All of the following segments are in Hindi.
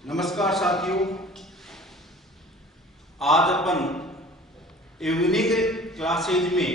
नमस्कार साथियों, आज अपन इवनिंग क्लासेज में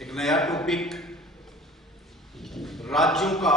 एक नया टॉपिक राज्यों का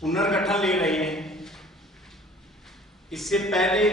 पुनर्गठन ले रहे हैं। इससे पहले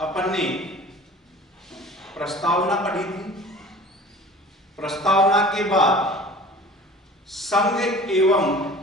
अपन ने प्रस्तावना पढ़ी थी। प्रस्तावना के बाद संघ एवं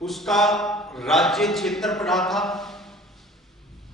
उसका राज्य क्षेत्र पढ़ा था,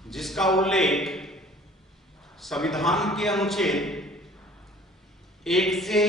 जिसका उल्लेख संविधान के अनुच्छेद 1 से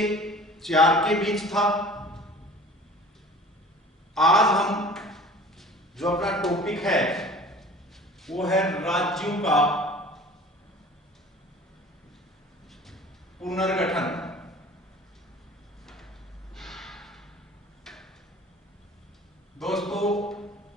4 के बीच था। आज हम जो अपना टॉपिक है वो है राज्यों का पुनर्गठन। दोस्तों,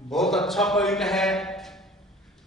बहुत अच्छा पॉइंट है।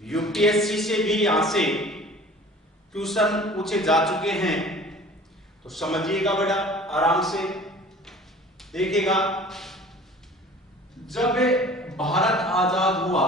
यूपीएससी से भी यहां से क्वेश्चन पूछे जा चुके हैं, तो समझिएगा बड़ा आराम से देखिएगा। जब भारत आजाद हुआ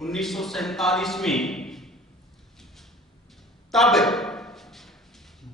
1947 में, तब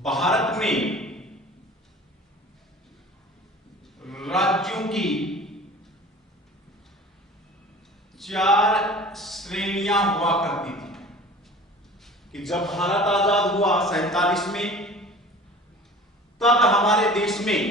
भारत में राज्यों की 4 श्रेणियां हुआ करती थी। कि जब भारत आजाद हुआ 47 में, तब हमारे देश में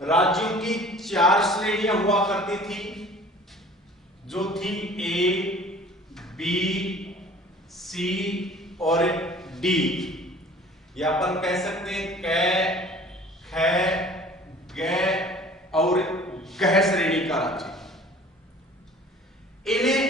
राज्यों की 4 श्रेणियां हुआ करती थी, जो थी ए, बी, सी और डी। या अपन कह सकते हैं कै, ख, ग और गह श्रेणी का राज्य। इन्हें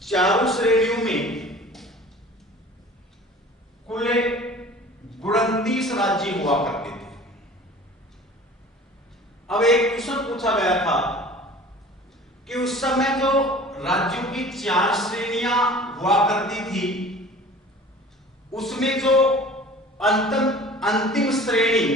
चारों श्रेणियों में कुल 29 राज्य हुआ करते थे। अब एक क्वेश्चन पूछा गया था कि उस समय जो राज्यों की 4 श्रेणियां हुआ करती थी, उसमें जो अंतिम श्रेणी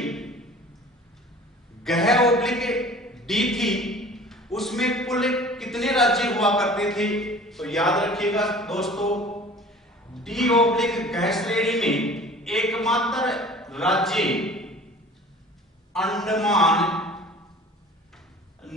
गह/डी थी, उसमें कुल कितने राज्य हुआ करते थे? तो याद रखिएगा दोस्तों, डी/गह श्रेणी में एकमात्र राज्य अंडमान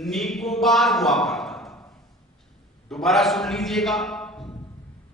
निकोबार हुआ करता था। दोबारा सुन लीजिएगा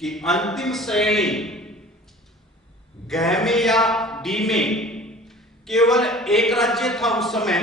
कि अंतिम श्रेणी गह में या डी में केवल एक राज्य था उस समय,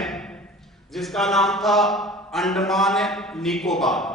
जिसका नाम था अंडमान निकोबार।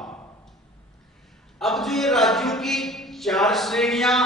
अब जो ये राज्यों की 4 श्रेणियां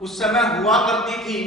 उस समय हुआ करती थी,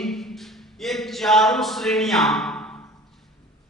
ये चारों श्रेणियां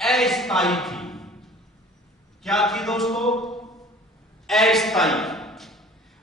अस्थायी थी। क्या थी दोस्तों? अस्थायी,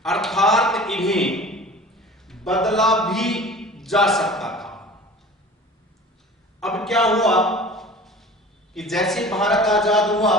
अर्थात इन्हें बदला भी जा सकता था। अब क्या हुआ कि जैसे भारत आजाद हुआ,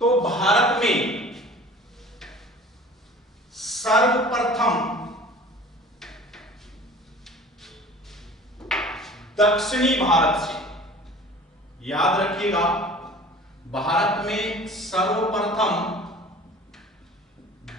तो भारत में सर्वप्रथम दक्षिणी भारत से, याद रखिएगा, भारत में सर्वप्रथम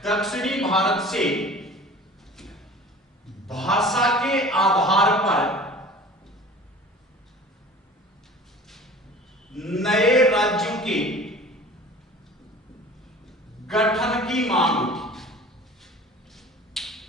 दक्षिणी भारत से भाषा के आधार पर नए राज्यों के गठन की मांग उठी।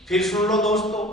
फिर सुन लो दोस्तों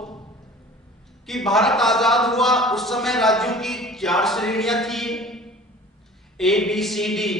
कि भारत आजाद हुआ, उस समय राज्यों की 4 श्रेणियां थी, ए, बी, सी, डी,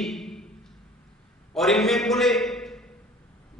और इनमें कुल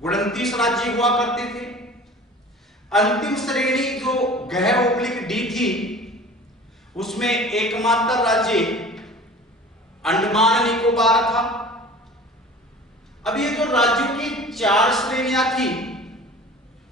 29 राज्य हुआ करते थे। अंतिम श्रेणी जो गह/डी थी, उसमें एकमात्र राज्य अंडमान निकोबार था। अब ये जो राज्यों की 4 श्रेणियां थी,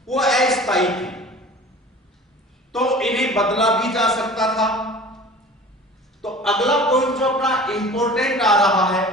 वो अस्थायी थी, तो इन्हें बदला भी जा सकता था। तो अगला पॉइंट जो अपना इंपॉर्टेंट आ रहा है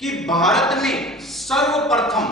कि भारत में सर्वप्रथम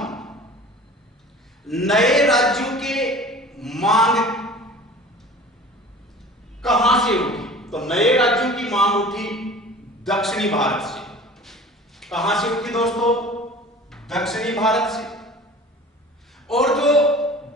नए राज्यों के मांग कहां से उठी? तो नए राज्यों की मांग उठी दक्षिणी भारत से। कहां से उठी दोस्तों? दक्षिणी भारत से, और जो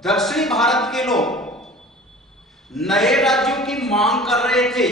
दक्षिणी भारत के लोग नए राज्यों की मांग कर रहे थे,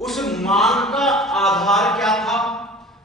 उस मांग का आधार क्या था?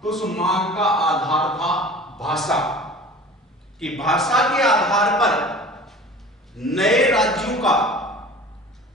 तो उस मांग का आधार था भाषा, कि भाषा के आधार पर नए राज्यों का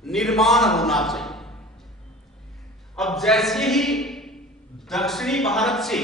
निर्माण होना चाहिए। अब जैसे ही दक्षिणी भारत से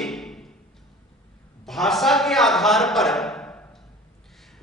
भाषा के आधार पर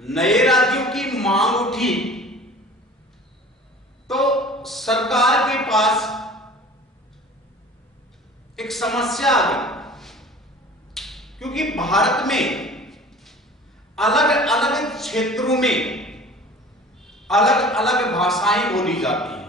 नए राज्यों की मांग उठी, तो सरकार के पास एक समस्या आ गई, क्योंकि भारत में अलग अलग क्षेत्रों में अलग अलग भाषाएं बोली जाती हैं।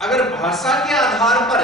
अगर भाषा के आधार पर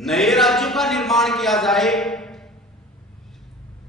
नए राज्यों का निर्माण किया जाए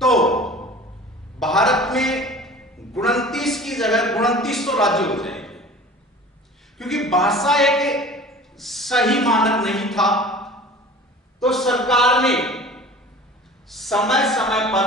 तो भारत में 29 की जगह 29 तो राज्य हो जाएंगे, क्योंकि भाषा एक सही मानक नहीं था। तो सरकार ने समय समय पर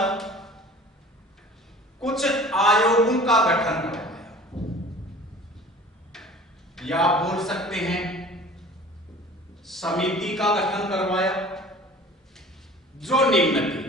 कुछ आयोगों का गठन करवाया, या आप बोल सकते हैं समिति का गठन करवाया, जो निम्न थी।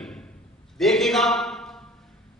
देखिएगा,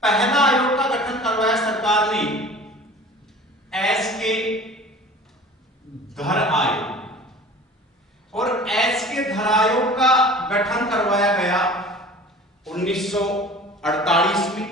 पहला आयोग का गठन करवाया सरकार ने एस के धर आयोग, और एस के धर आयोग का गठन करवाया गया 1948 में।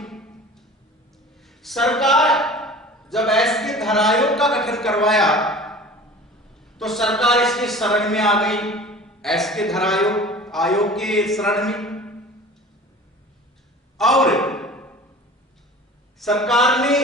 सरकार जब एस के धर आयोग का गठन करवाया तो सरकार इसके शरण में आ गई, एस के धर आयोग के शरण में, और सरकार ने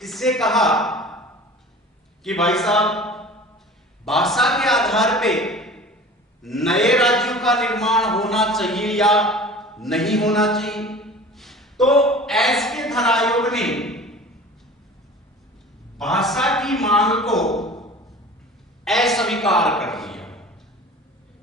इससे कहा कि भाई साहब, भाषा के आधार पे नए राज्यों का निर्माण होना चाहिए या नहीं होना चाहिए। तो एस के धर आयोग ने भाषा की मांग को अस्वीकार कर दिया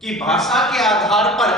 कि भाषा के आधार पर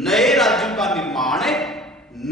नए राज्यों का निर्माण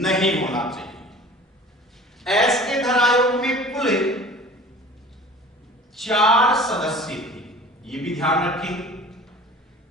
नहीं होना चाहिए। एस के धर आयोग में कुल 4 सदस्य थे। ये भी ध्यान रखेंगे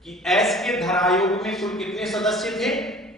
कि एस के धर आयोग में कुल कितने सदस्य थे?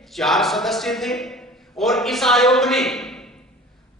4 सदस्य थे। और इस आयोग ने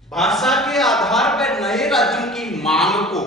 भाषा के आधार पर नए राज्यों की मांग को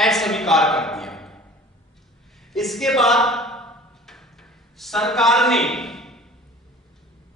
अस्वीकार कर दिया। इसके बाद सरकार ने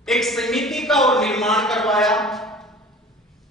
एक समिति का और निर्माण करवाया,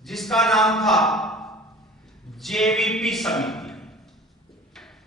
जिसका नाम था जेवीपी समिति,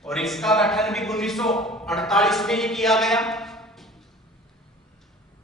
और इसका गठन भी 1948 में ही किया गया।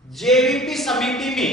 जेवीपी समिति में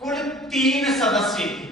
कुल 3 सदस्य थे।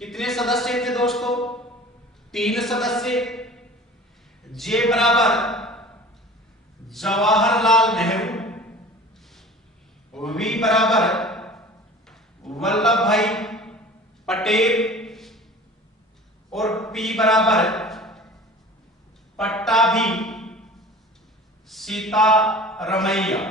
कितने सदस्य थे दोस्तों? 3 सदस्य। जे बराबर जवाहरलाल नेहरू, वी बराबर वल्लभ भाई पटेल, और पी बराबर पट्टाभी सीतारमैया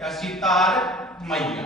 या सीतारमैया।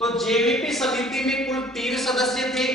तो जेवीपी समिति में कुल 3 सदस्य थे,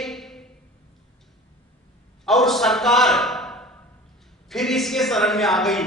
और सरकार फिर इसके शरण में आ गई,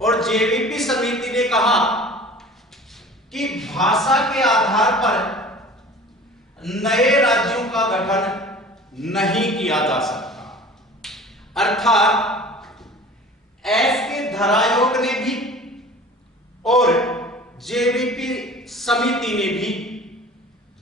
और जेवीपी समिति ने कहा कि भाषा के आधार पर नए राज्यों का गठन नहीं किया जा सकता। अर्थात एस के धर आयोग ने भी और जेवीपी समिति ने भी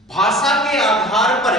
भाषा के आधार पर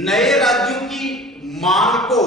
नए राज्यों की मांग को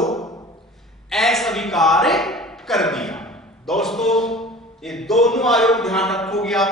अस्वीकार कर दिया। दोस्तों, ये दोनों आयोग ध्यान रखोगे आप,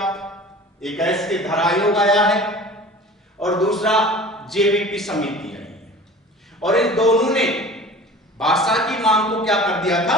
एक एस के धर आयोग आया है और दूसरा जेवीपी समिति आई है, और इन दोनों ने भाषा की मांग को क्या कर दिया था?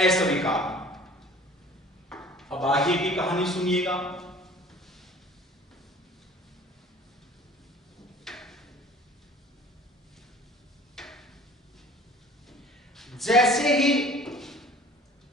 अस्वीकार। अब आगे की कहानी सुनिएगा। जैसे ही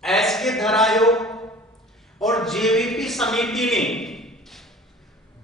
एस के धर आयोग और जेवीपी समिति ने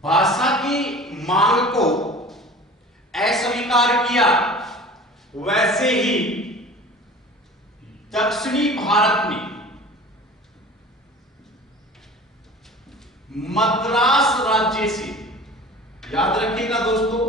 भाषा की मांग को अस्वीकार किया, वैसे ही दक्षिणी भारत में मद्रास राज्य से, याद रखिएगा दोस्तों,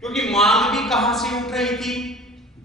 क्योंकि मांग भी कहां से उठ रही थी,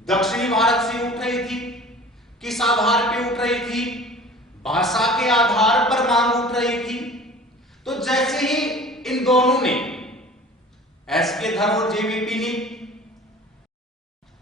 दक्षिणी भारत से उठ रही थी। किस आधार पे उठ रही थी? भाषा के आधार पर मांग उठ रही थी। तो जैसे ही इन दोनों ने, एस के धर और जेवीपी ने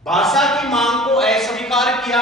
भाषा की मांग को अस्वीकार किया,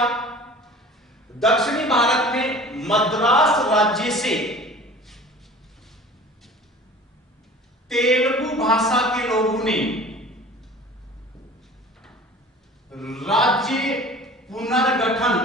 दक्षिणी भारत में मद्रास राज्य से तेलुगु भाषा के लोगों ने राज्य पुनर्गठन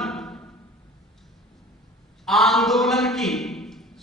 आंदोलन की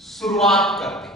शुरुआत कर दी।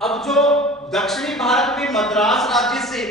अब जो दक्षिणी भारत में मद्रास राज्य से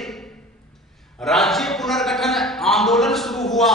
राज्य पुनर्गठन आंदोलन शुरू हुआ,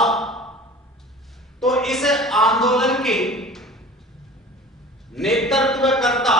तो इस आंदोलन के नेतृत्वकर्ता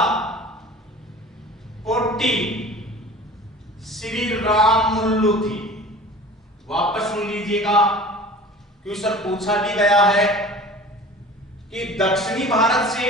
पोट्टी श्री रामुलु थी। वापस सुन लीजिएगा, क्वेश्चन पूछा भी गया है कि दक्षिणी भारत से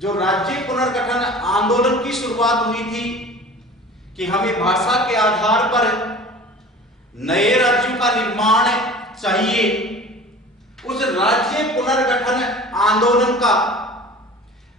जो राज्य पुनर्गठन आंदोलन की शुरुआत हुई थी कि हमें भाषा के आधार पर नए राज्यों का निर्माण चाहिए, उस राज्य पुनर्गठन आंदोलन का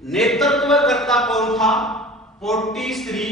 नेतृत्वकर्ता कौन था? पोट्टी श्री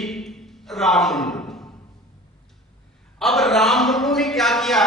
रामुलु। अब रामुलु ने क्या किया?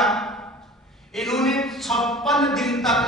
इन्होंने 56 दिन तक,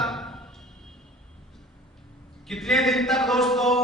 कितने दिन तक दोस्तों?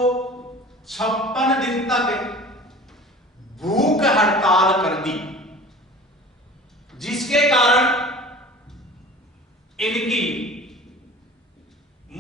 56 दिन तक भूख हड़ताल कर दी, जिसके कारण इनकी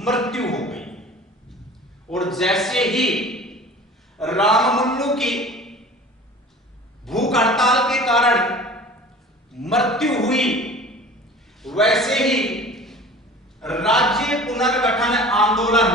मृत्यु हो गई। और जैसे ही रामुलु की भूख हड़ताल के कारण मृत्यु हुई, वैसे ही राज्य पुनर्गठन आंदोलन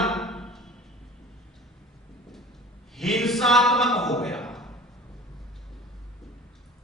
हिंसात्मक हो गया,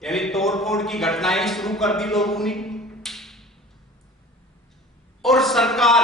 यानी तोड़फोड़ की घटनाएं शुरू कर दी लोगों ने। और सरकार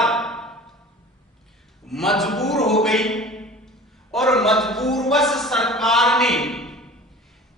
मजबूर हो गई, और मजबूरवश सरकार ने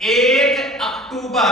1 अक्टूबर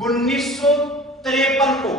1953 को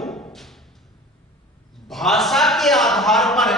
भाषा के आधार पर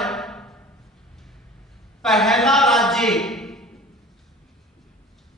पहला राज्य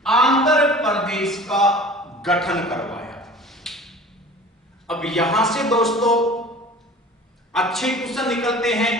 आंध्र प्रदेश का गठन करवाया। अब यहां से दोस्तों अच्छे क्वेश्चन निकलते हैं।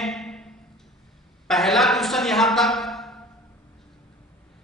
पहला क्वेश्चन यहां तक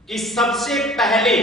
कि सबसे पहले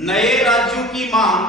नए राज्यों की मांग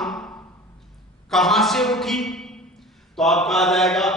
कहां से उठी? तो आपका आ जाएगा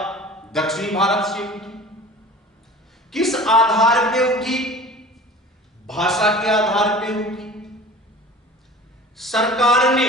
दक्षिणी भारत से उठी। किस आधार पे उठी? भाषा के आधार पे उठी। सरकार ने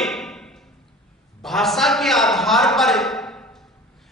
भाषा के आधार पर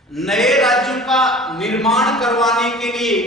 नए राज्यों का निर्माण करवाने के लिए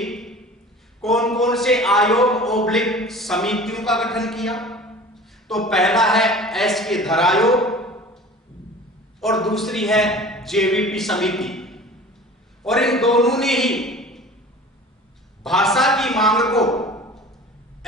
कौन कौन से आयोग ओब्लिक समितियों का गठन किया? तो पहला है एस के धर आयोग और दूसरी है जेवीपी समिति, और इन दोनों ने ही भाषा की मांग को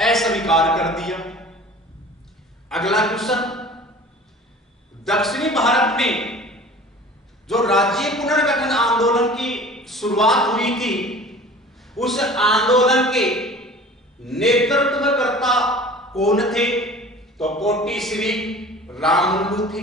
अस्वीकार कर दिया। अगला क्वेश्चन, दक्षिणी भारत में जो राज्य पुनर्गठन आंदोलन की शुरुआत हुई थी, उस आंदोलन के नेतृत्वकर्ता कौन थे? तो पोट्टी श्री रामुलु थे।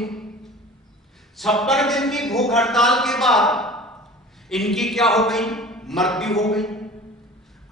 56 दिन की भूख हड़ताल के बाद इनकी क्या हो गई? मृत्यु हो गई।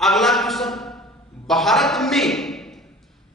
अगला क्वेश्चन, भारत में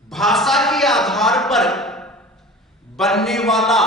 भाषा के आधार पर बनने वाला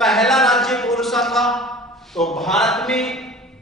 पहला राज्य कौन सा था? तो भारत में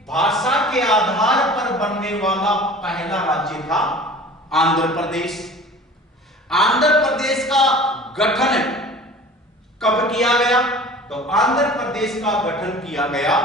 भाषा के आधार पर बनने वाला पहला राज्य था आंध्र प्रदेश। आंध्र प्रदेश का गठन कब किया गया? तो आंध्र प्रदेश का गठन किया गया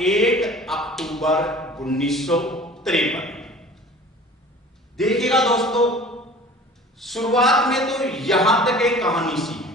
1 अक्टूबर 1953। देखिएगा दोस्तों, शुरुआत में तो यहां तक एक कहानी सी है।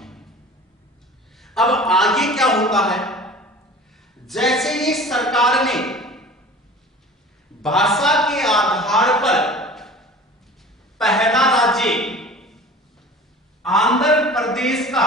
अब आगे क्या होता है, जैसे ही सरकार ने भाषा के आधार पर पहला राज्य आंध्र प्रदेश का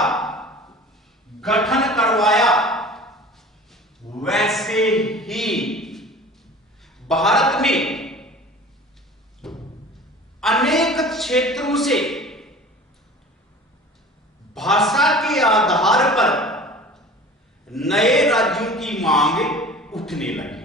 गठन करवाया, वैसे ही भारत में अनेक क्षेत्रों से भाषा के आधार पर नए राज्यों की मांग उठने लगी।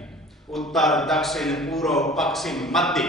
उत्तर, दक्षिण, पूर्व, पश्चिम, मध्य।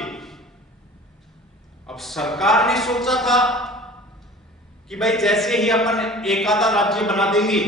अब सरकार ने सोचा था कि भाई जैसे ही अपन एक आधा राज्य बना देंगे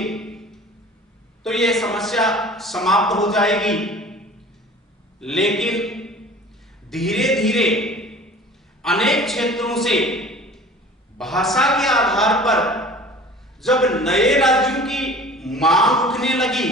तो यह समस्या समाप्त हो जाएगी, लेकिन धीरे धीरे अनेक क्षेत्रों से भाषा के आधार पर जब नए राज्यों की मांग उठने लगी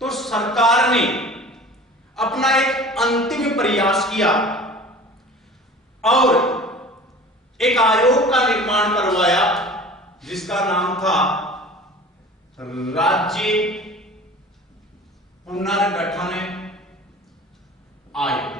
तो सरकार ने अपना एक अंतिम प्रयास किया और एक आयोग का निर्माण करवाया, जिसका नाम था राज्य पुनर्गठन आयोग।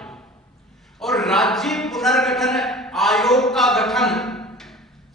और राज्य पुनर्गठन आयोग का गठन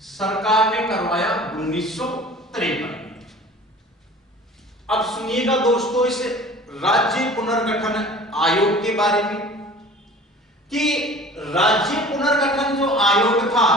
सरकार ने करवाया 1953 में। अब सुनिएगा दोस्तों इस राज्य पुनर्गठन आयोग के बारे में कि राज्य पुनर्गठन जो आयोग था,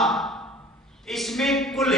इसमें कुल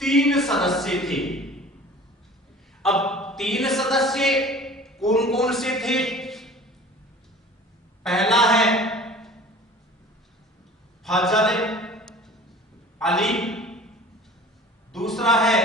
3 सदस्य थे। अब 3 सदस्य कौन कौन से थे? पहला है फजल अली, दूसरा है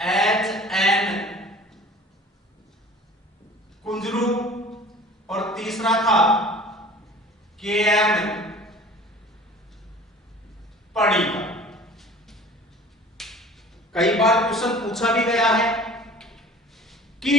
HN कुंजरू और तीसरा था KM पढ़ीकर। कई बार क्वेश्चन पूछा भी गया है कि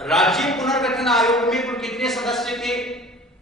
राज्य पुनर्गठन आयोग में कुल कितने सदस्य थे?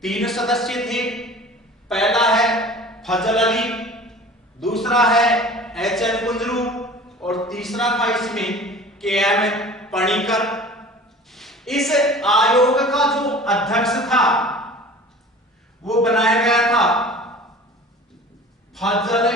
3 सदस्य थे। पहला है फजल अली, दूसरा है HN कुंजरू और तीसरा था इसमें KM पढ़ीकर। इस आयोग का जो अध्यक्ष था वो बनाया गया था फजल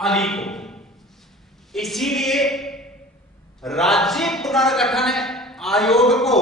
अली को। इसीलिए राज्य पुनर्गठन आयोग को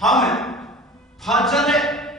हम फजल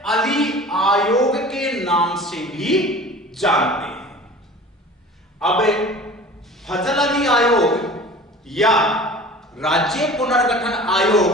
अली आयोग के नाम से भी जानते हैं। अब फजल अली आयोग या राज्य पुनर्गठन आयोग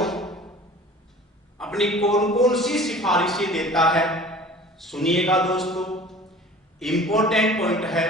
अपनी कौन कौन सी सिफारिशें देता है, सुनिएगा दोस्तों। इंपॉर्टेंट पॉइंट है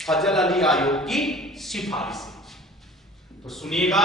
फजल अली आयोग की सिफारिशें। तो सुनिएगा,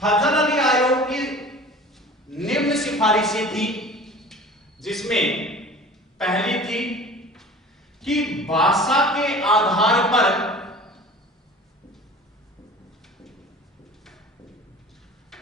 फजल अली आयोग की निम्न सिफारिशें थी, जिसमें पहली थी कि भाषा के आधार पर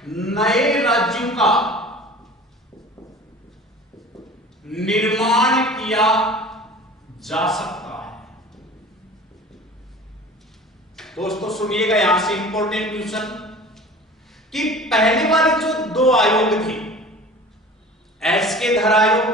नए राज्यों का निर्माण किया जा सकता है। दोस्तों सुनिएगा, यहां से इंपॉर्टेंट क्वेश्चन कि पहले वाले जो 2 आयोग थे, एसके धर आयोग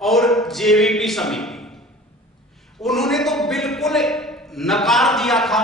और जेवीपी समिति, उन्होंने तो बिल्कुल नकार दिया था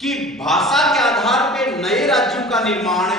कि भाषा के आधार पर नए राज्यों का निर्माण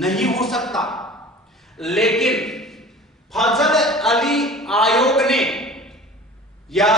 नहीं हो सकता। लेकिन फजल अली आयोग ने या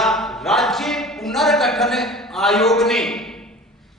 राज्य पुनर्गठन आयोग ने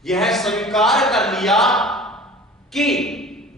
यह स्वीकार कर लिया कि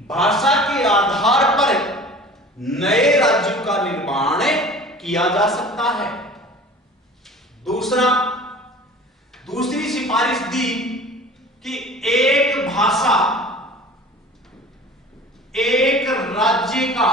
भाषा के आधार पर नए राज्यों का निर्माण किया जा सकता है। दूसरी सिफारिश दी कि एक भाषा एक राज्य का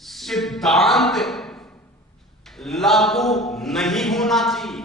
सिद्धांत लागू नहीं होना चाहिए।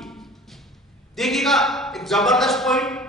देखिएगा एक जबरदस्त पॉइंट।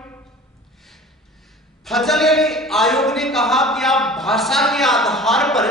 फजल अली आयोग ने कहा कि आप भाषा के आधार पर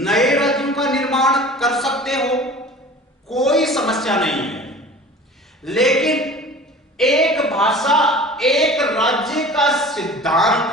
नए राज्यों का निर्माण कर सकते हो, कोई समस्या नहीं है, लेकिन एक भाषा एक राज्य का सिद्धांत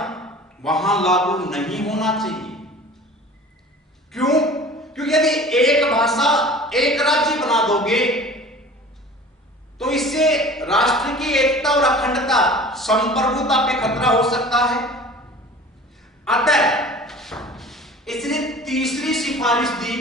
वहां लागू नहीं होना चाहिए। क्यों? क्योंकि यदि एक भाषा एक राज्य बना दोगे तो इससे राष्ट्र की एकता और अखंडता, संप्रभुता पे खतरा हो सकता है। अतः इसने तीसरी सिफारिश दी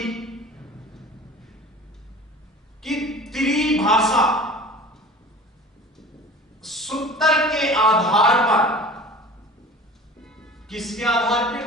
कि त्रिभाषा सूत्र के आधार पर, किसके आधार पर?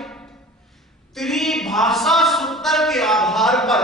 त्रिभाषा सूत्र के आधार पर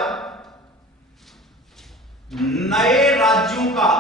नए राज्यों का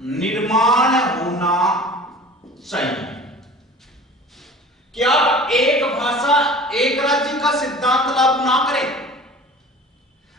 निर्माण होना चाहिए। कि आप एक भाषा एक राज्य का सिद्धांत लागू ना करें।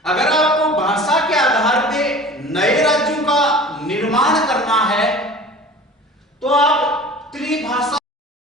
अगर आपको भाषा के आधार पे नए राज्यों का निर्माण करना है तो आप त्रिभाषा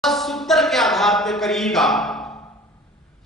सूत्र के आधार पे करिएगा।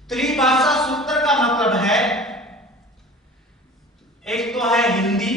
त्रिभाषा सूत्र का मतलब है, एक तो है हिंदी,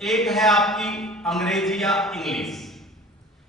एक है आपकी अंग्रेजी या इंग्लिश,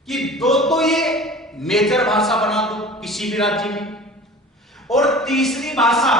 कि दो तो ये मेजर भाषा बना दो किसी भी राज्य में, और तीसरी भाषा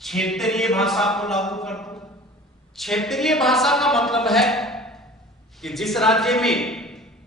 क्षेत्रीय भाषा को लागू कर दो। क्षेत्रीय भाषा का मतलब है कि जिस राज्य में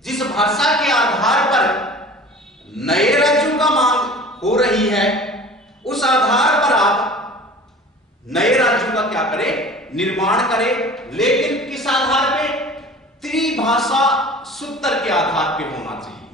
जिस भाषा के आधार पर नए राज्यों का मांग हो रही है, उस आधार पर आप नए राज्यों का क्या करें? निर्माण करें, लेकिन किस आधार पे? त्रिभाषा सूत्र के आधार पे होना चाहिए।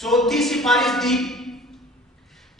चौथी सिफारिश दी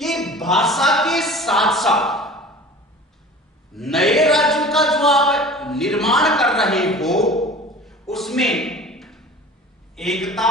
कि भाषा के साथ साथ नए राज्यों का जो आप निर्माण कर रहे हो उसमें एकता,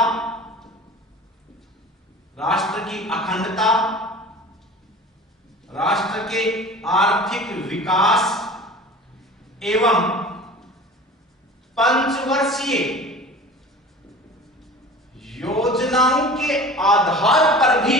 राष्ट्र की अखंडता, राष्ट्र के आर्थिक विकास एवं पंचवर्षीय योजनाओं के आधार पर भी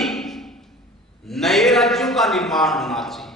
नए राज्यों का निर्माण होना चाहिए।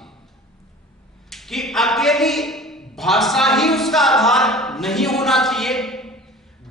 कि अकेली भाषा ही उसका आधार नहीं होना चाहिए,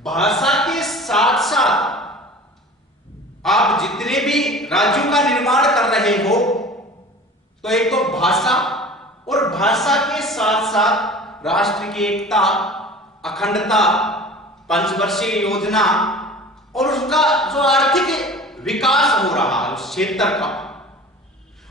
भाषा के साथ साथ आप जितने भी राज्यों का निर्माण कर रहे हो तो एक तो भाषा, और भाषा के साथ साथ राष्ट्र की एकता, अखंडता, पंचवर्षीय योजना और उसका जो आर्थिक विकास हो रहा है उस क्षेत्र का,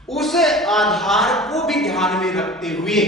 उस आधार को भी ध्यान में रखते हुए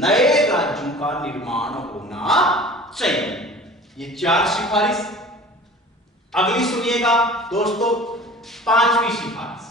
नए राज्यों का निर्माण होना चाहिए। ये चार सिफारिश। अगली सुनिएगा दोस्तों, पांचवी सिफारिश।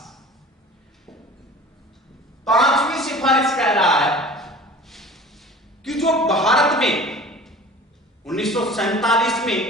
पांचवी सिफारिश कह रहा है कि जो भारत में 1947 में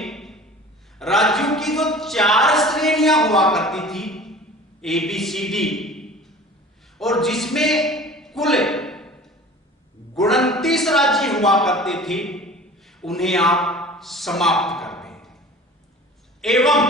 राज्यों की जो 4 श्रेणियां हुआ करती थी, ABCD, और जिसमें कुल 29 राज्य हुआ करते थे, उन्हें आप समाप्त कर दें एवं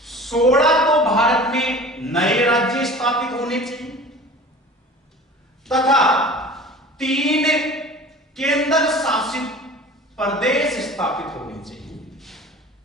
16 तो भारत में नए राज्य स्थापित होने चाहिए तथा 3 केंद्र शासित प्रदेश स्थापित होने चाहिए।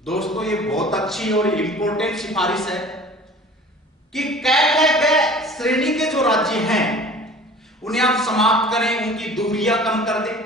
दोस्तों ये बहुत अच्छी और इंपॉर्टेंट सिफारिश है कि कह श्रेणी के जो राज्य हैं उन्हें आप समाप्त करें, उनकी दूरियां कम कर दें,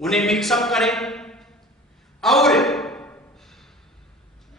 उन्हें मिक्सअप करें और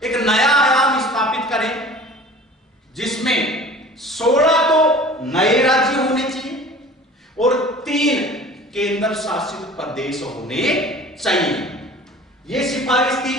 एक नया आयाम स्थापित करें जिसमें 16 तो नए राज्य होने चाहिए और 3 केंद्र शासित प्रदेश होने चाहिए। यह सिफारिश थी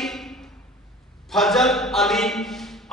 फजल अली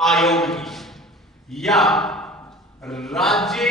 आयोग की या राज्य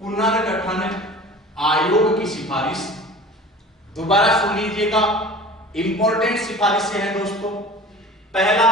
पुनर्गठन आयोग की सिफारिश। दोबारा सुन लीजिएगा, इंपॉर्टेंट सिफारिशें हैं दोस्तों। पहला,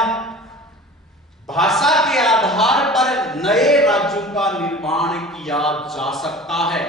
भाषा के आधार पर नए राज्यों का निर्माण किया जा सकता है।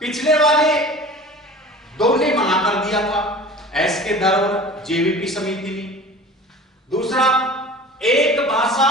पिछले वाले दो ने मना कर दिया था, एस के दर और जेवीपी समिति ने। दूसरा, एक भाषा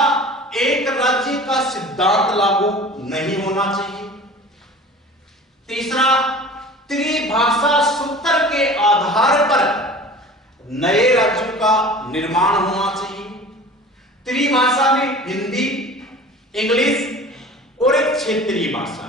एक राज्य का सिद्धांत लागू नहीं होना चाहिए। तीसरा, त्रिभाषा सूत्र के आधार पर नए राज्यों का निर्माण होना चाहिए। त्रिभाषा में हिंदी, इंग्लिश और एक क्षेत्रीय भाषा।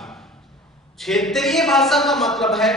क्षेत्रीय भाषा का मतलब है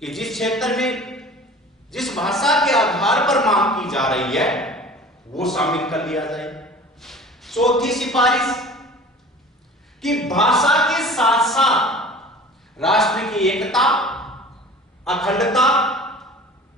कि जिस क्षेत्र में जिस भाषा के आधार पर मांग की जा रही है वो शामिल कर लिया जाए। चौथी सिफारिश कि भाषा के साथ साथ राष्ट्र की एकता, अखंडता,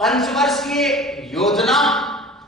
पंचवर्षीय योजना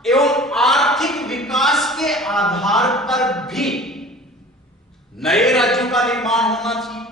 एवं आर्थिक विकास के आधार पर भी नए राज्यों का निर्माण होना चाहिए।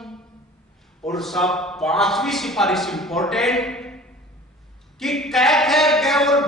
और सब पांचवी सिफारिश इंपॉर्टेंट कि कै, ख, ग और घ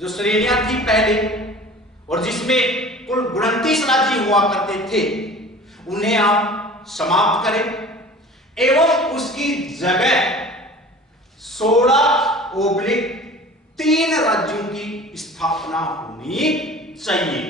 जो श्रेणियां थी पहले और जिसमें कुल 29 राज्य हुआ करते थे उन्हें आप समाप्त करें एवं उसकी जगह 16/3 राज्यों की स्थापना होनी चाहिए।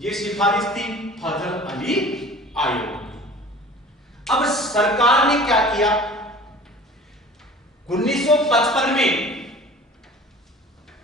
यह सिफारिश थी फजल अली आयोग की। अब सरकार ने क्या किया, 1955 में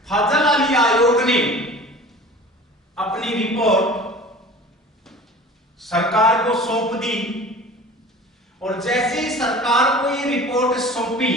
फजल अली आयोग ने अपनी रिपोर्ट सरकार को सौंप दी और जैसे ही सरकार को ये रिपोर्ट सौंपी,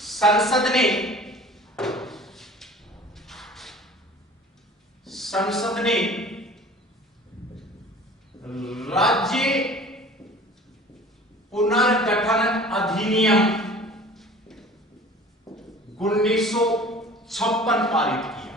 संसद ने राज्य पुनर्गठन अधिनियम 1956 पारित किया।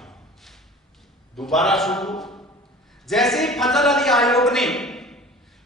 दोबारा शुरू, जैसे ही फजल अली आयोग ने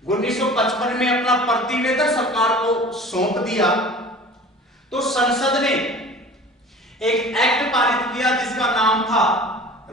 1955 में अपना प्रतिवेदन सरकार को सौंप दिया तो संसद ने एक एक्ट पारित किया जिसका नाम था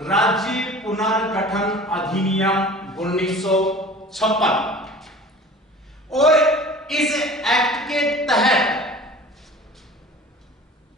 राज्य पुनर्गठन अधिनियम 1956। और इस एक्ट के तहत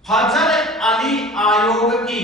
फजल अली आयोग की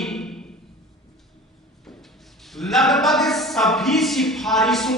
लगभग सभी सिफारिशों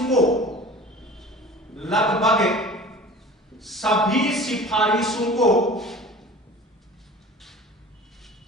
को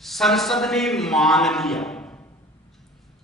संसद ने मान लिया।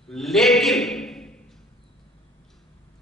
लेकिन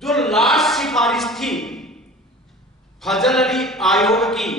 जो लास्ट सिफारिश थी फजल अली आयोग की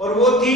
और वो थी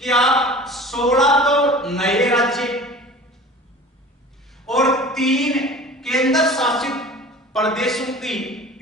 कि आप 16 तो नए राज्य और 3 केंद्र शासित प्रदेशों की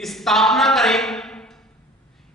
स्थापना करें।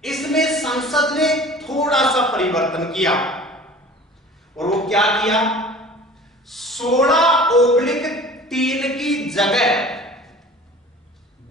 इसमें संसद ने थोड़ा सा परिवर्तन किया और वो क्या किया, 16/3 की जगह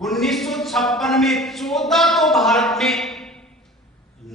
1956 में 14 तो भारत में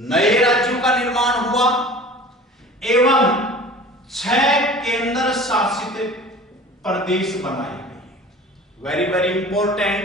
नए राज्यों का निर्माण हुआ एवं 6 केंद्र शासित प्रदेश बनाए गए। वेरी वेरी इंपॉर्टेंट,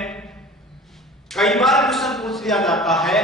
कई बार क्वेश्चन पूछ लिया जाता है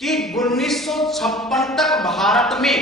कि 1956 तक भारत में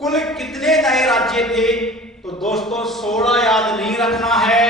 कुल कितने नए राज्य थे। तो दोस्तों 16 याद नहीं रखना है,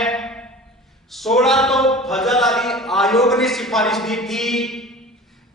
16 तो फजल अली आयोग ने सिफारिश दी थी।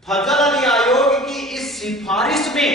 फजल अली आयोग की इस सिफारिश में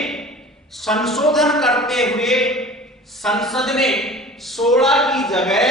संशोधन करते हुए संसद ने 16 की जगह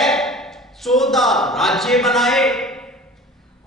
14 राज्य बनाए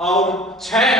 और 6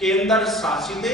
केंद्र शासित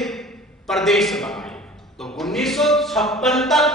प्रदेश बनाए। तो 1956 तक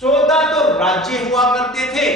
14 तो राज्य हुआ करते थे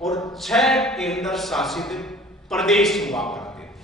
और 6 केंद्र शासित प्रदेश हुआ करते थे।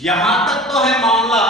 यहां तक तो है मामला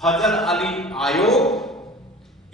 फजल अली आयोग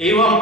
एवं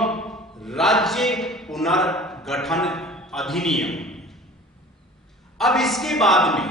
राज्य पुनर्गठन अधिनियम। अब इसके बाद में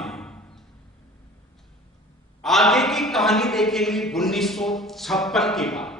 आगे की कहानी देखेंगे 1956 के बाद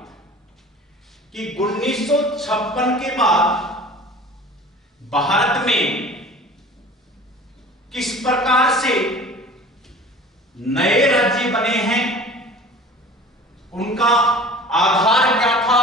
कि 1956 के बाद भारत में किस प्रकार से नए राज्य बने हैं, उनका आधार क्या था,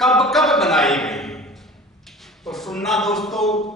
कब कब बनाई गई। तो सुनना दोस्तों,